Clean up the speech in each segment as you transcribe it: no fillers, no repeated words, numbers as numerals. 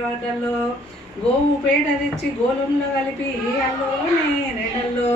వాటల్లో గోవు పేడ తెచ్చి గోలంలో కలిపి అల్లోనే నెడల్లో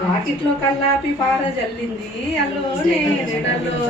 వాకిట్లో కల్లాపి పార జల్లింది అల్లోనే నెడల్లో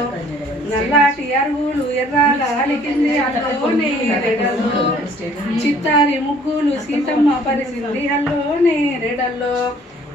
నల్లాటి అరుగులు ఎర్రాగా అలికింది అల్లోనే నెడల్లో చిత్తారి ముగ్గులు సీతమ్మ పరిసింది అల్లోనే రెడల్లో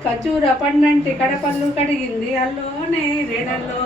ఖర్జూర పండంటి కడపళ్ళు కడిగింది అల్లోనే రెడల్లో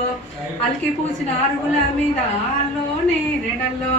అలికి పూసిన అరుగుల మీద అల్లోనే రెడల్లో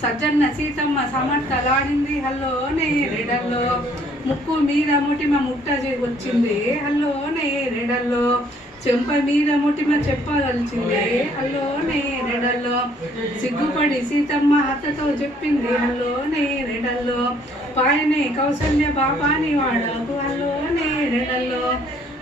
సజ్జన్న సీతమ్మ సమర్థలాడింది హల్లోనే రెడల్లో ముక్కు మీద ముటిమ ముట్ట వచ్చింది హల్లోనే రెడల్లో చెంప మీద ముటిమ చెప్పగలిచింది హల్లోనే రెడల్లో సిగ్గుపడి సీతమ్మ హత్తతో చెప్పింది హల్లోనే రెడల్లో పాయనే కౌసల్య బాపాని వాడకు హల్లోనే రెడల్లో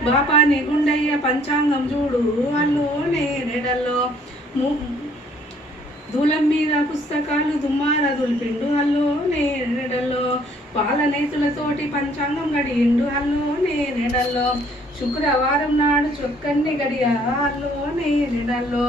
బాపాని గుండయ్య పంచాంగం చూడు హల్లోనే రెడల్లో దూలం మీద పుస్తకాలు దుమ్మార దులిపిండు హల్లోనే నెడల్లో పాలనేతులతోటి పంచాంగం గడియిండు హల్లోనే నెడల్లో శుక్రవారం నాడు చొక్కన్ని గడియ హల్లోనే నెడల్లో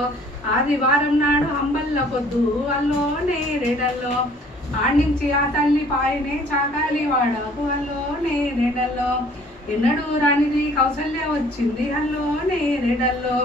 ఆదివారం నాడు అంబల్ల పొద్దు హల్లోనే నెడల్లో ఆడించి ఆ తల్లి పాయనే చాకాలి వాడకు హల్లోనే నెడల్లో ఎన్నడూ రానిది కౌసల్య వచ్చింది హల్లోనే నెడల్లో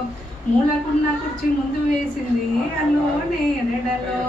మూలకున్న కుర్చీ ముందు వేసింది హల్లోనే రెడల్లో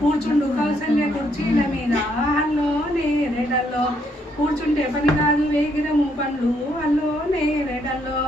కూర్చుండు కౌసల్య కుర్చీల మీద హల్లోనే రెడల్లో కూర్చుంటే పని కాదు వేగిరము పండ్లు హల్లోనే రెడల్లో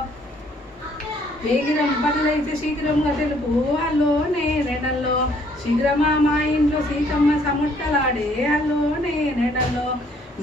వేగిరం పనులైతే శీఘ్రంగా తెలుపు హల్లోనే రెడల్లో శీఘ్రమా మా ఇంట్లో సీతమ్మ సముట్టలాడే హల్లోనే రెడల్లో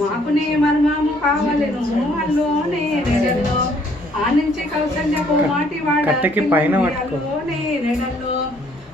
మాకునే మర్మము కావలేను హల్లోనే రెడల్లో ఆ నుంచి కౌసల్య కోమాటి వాడలోనే రెడల్లో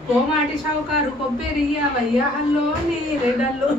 కోమాటి షౌకారు కొబ్బరి వయ్యాహల్లోనే రెడల్లో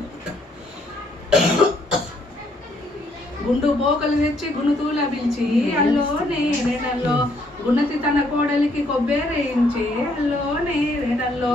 గుండు బోకలు తెచ్చి గుణుతూల పిలిచి అల్లోనే రెడల్లో గుణతి తన కోడలికి కొబ్బేరేయించి అల్లోనే రెడల్లో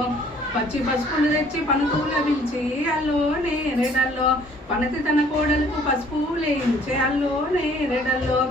పచ్చి పసుపులు తెచ్చి పనుతూల పిలిచి అల్లోనే రెడల్లో పనతి తన కోడలకు పసుపు లేయించి అల్లోనే రెడల్లో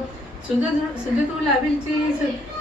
సుజతుల పిలిచి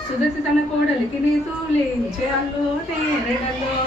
సుజతి తన కోడలికి నీతూ లేయించే అల్లోనే రెడల్లో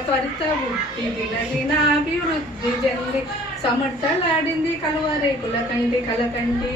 త్వరిత బుట్టి అభివృద్ధి చెంది సమర్థలాడింది కలువరేకుల కంటి కలకంటి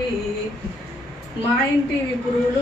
మా ఇంటి విపురులు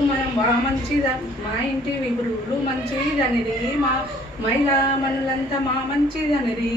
మా ఇంటి విపురులు మంచిదనిరి మా మహిళా మనులంతా మా మంచిదనిరి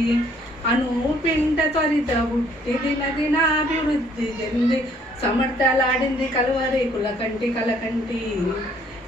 అను పిండ త్వరిత బుట్టి దినాభివృద్ధి చెంది సమర్థలాడింది కలువరేకుల కంటి కలకంటి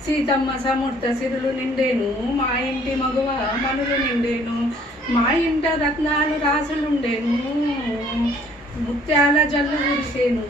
సీతమ్మ సమర్థ సిరులు నిండేను మా ఇంటి మగువ మనులు నిండేను మా ఇంట రత్నాలు రాసులుండేను ముత్యాల జల్లు కురిసేను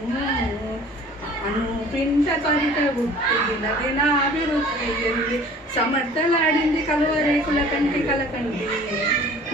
అను పిండ త్వరిత బుట్టి దినాభివృద్ధి చెంది సమర్థలాడింది కలువరేకుల కంటి కలకంటి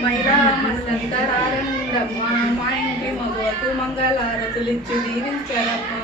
మహిళా మనులంతా రారండమ్మా మా ఇంటి మగువకు మంగళారతులిచ్చి దీవించరమ్మా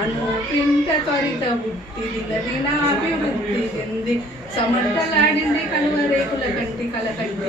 అను పిండ త్వరిత బుట్టి దినాభివృద్ధి చెంది సమర్థలాడింది కలువరేకుల కంటి కలకంటి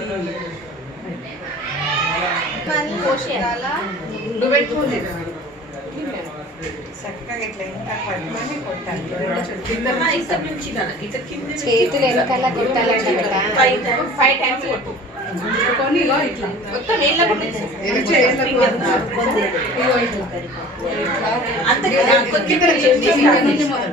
చేతులు వెనకాల కొట్టాలంట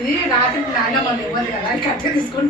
ఇది రాత్రి నాన్నమ్మ ఇవ్వదు కదా కట్టె తీసుకొని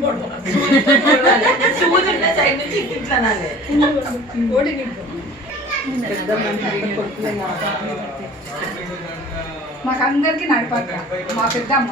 మాకందరికి నడిపక్క మా పెద్దమ్మ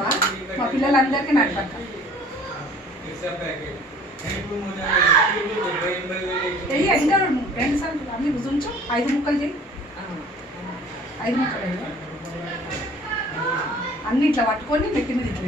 మా పిల్లలందరికీ నడిపక్క ఇంకా 2 సార్లు అన్ని రుజుంచు 5 ముక్కలు చేయి 5 ముక్కలు అన్ని ఇట్లా పట్టుకొని నెత్తి మీద ఇట్లా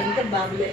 అంత బాగులే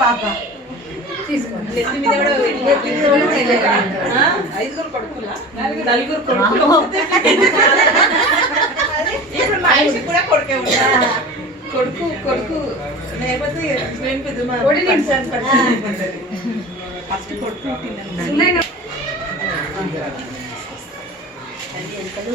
పాప తీసుకోండి. నెత్తి మీద కూడా ఐదుగురు కొడుకులా నలుగురు కొడుకులు ఇప్పుడు మా ఇంటికి కూడా కొడుకే ఉంటాడు. కొడుకు కొడుకు లేకపోతే మేము పెద్ద ఫస్ట్ కొడుకు సున్నైన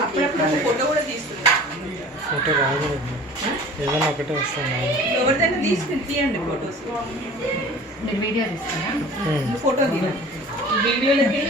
అప్పుడప్పుడు ఫోటో కూడా తీసుకున్నాం. ఫోటో రాదు, ఏదైనా ఒకటే వస్తుంది. ఎవరిదైనా తీసుకుని తీయండి ఫోటోస్. వీడియో తీస్తున్నా ఫోటో తీయాలి. వీడియోలకి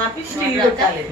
ఆపి స్టిల్ పెట్టాలి.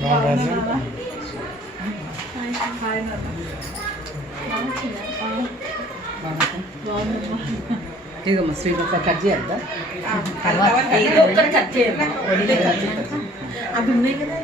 ఇదిగమ్మా స్వీట్ ఒకసారి కట్ చేయాలి. ఏదో ఒక్కటి కట్ చేయాలి. అవి ఉన్నాయి కదా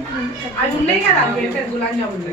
అది ఉన్నాయి కదా అవి పెట్టే గులాబ్ జామున్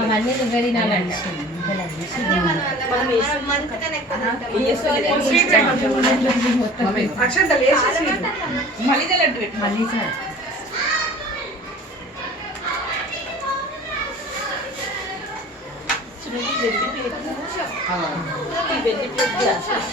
అవన్నీ నువ్వే తినాలండి. అక్షంతలు వేసి మళ్ళీ లడ్డు పెట్టు. మళ్ళీ సార్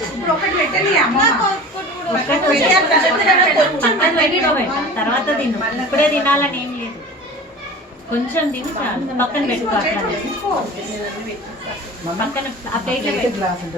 ఇప్పుడు ఒకటి పెట్టని అమ్మ పక్కన పెట్టి తర్వాత తిను. ఇప్పుడే తినాలని ఏం లేదు, కొంచెం తిని చాలు. పక్కన పెట్టుకో. అట్లా పక్కన ఆ ప్లేట్లో పెట్టు. గ్లాస్ అంటే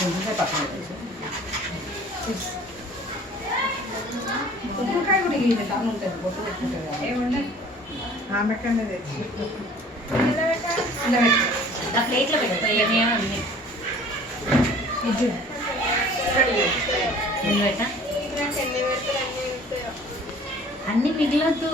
కొంచెం పక్కన పెట్టేసి. ఉప్పుకాయ కూడా ఇది తాను ఉంటుంది బొట్టు పెట్టుకుంటుంది కదా ఏమంటే ఆమె కన్నా తెచ్చి ఇలా పెట్టు. ఆ ప్లేట్లో పెట్టుకో. ఏమేమో అన్ని పెట్టా. అన్ని మిగిలొద్దు,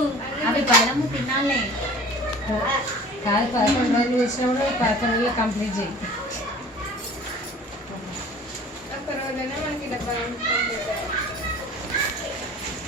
అవి బలము తినాలి. కాదు 11 రోజులు వచ్చినప్పుడు 11 రోజులు కంప్లీట్ చేయి.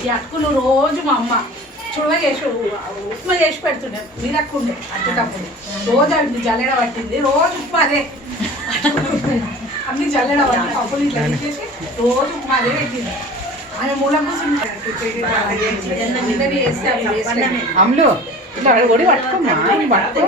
ఈ అటుకులు రోజు మా అమ్మ చుడవ చేసి ఉప్మా చేసి పెడుతుండే మీరక్కుండే అట్టుకప్పుడు రోజు అవి జల్లెడ పట్టింది రోజు ఉప్మా అదే అన్ని జల్లెడ పట్టి పప్పులు ఇట్లా తీసేసి రోజు ఉప్మా అదే పెట్టింది ఆయన మూల అమ్ములు ఇట్లా ఒడి పట్టుకోమ్మా, పట్టుకో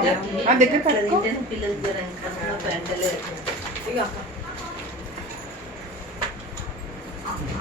నా దగ్గర పట్టుకో.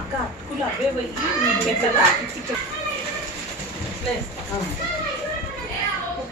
అక్క అటుకులు అవే పోయి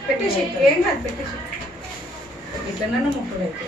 పెట్టేసి ఏం కాదు పెట్టేసి ఇట్లన్నా ముక్కలు అయితే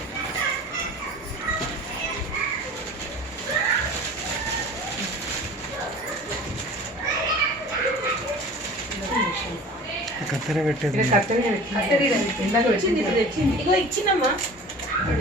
కత్తెర పెట్టేది. కత్తెర కత్తెర ఇందాక వచ్చింది. ఇప్పుడు తెచ్చింది. ఇగో ఇచ్చినమ్మా.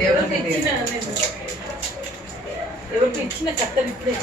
ఎవరికి ఇచ్చిన ఎవరికి ఇచ్చిన కత్తెర ఇప్పుడే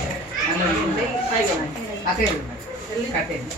కట్టేది.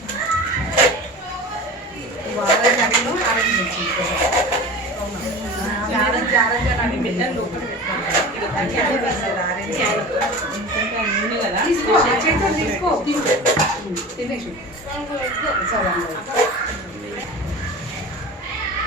వారాలు ఆరోగ్యం అవి మెల్లగా లోపల నూనె కదా తీసుకో చేతితో తీసుకో తినేసి సరే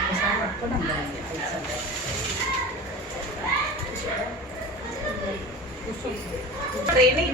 ఒకసారి పట్టుకొని అందరం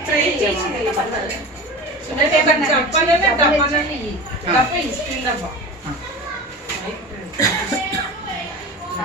ట్రైన్ చేసింది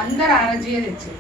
అందరు ఆరెంజ్ తెచ్చి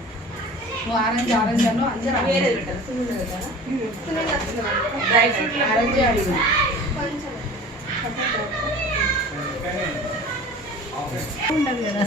నువ్వు ఆరెంజ్ అను అందరు వేరే డ్రై ఫ్రూట్ ఆరెంజ్ అడిగి ఉండదు కదా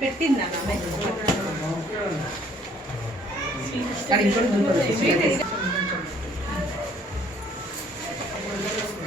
పెట్టిందా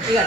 ఇక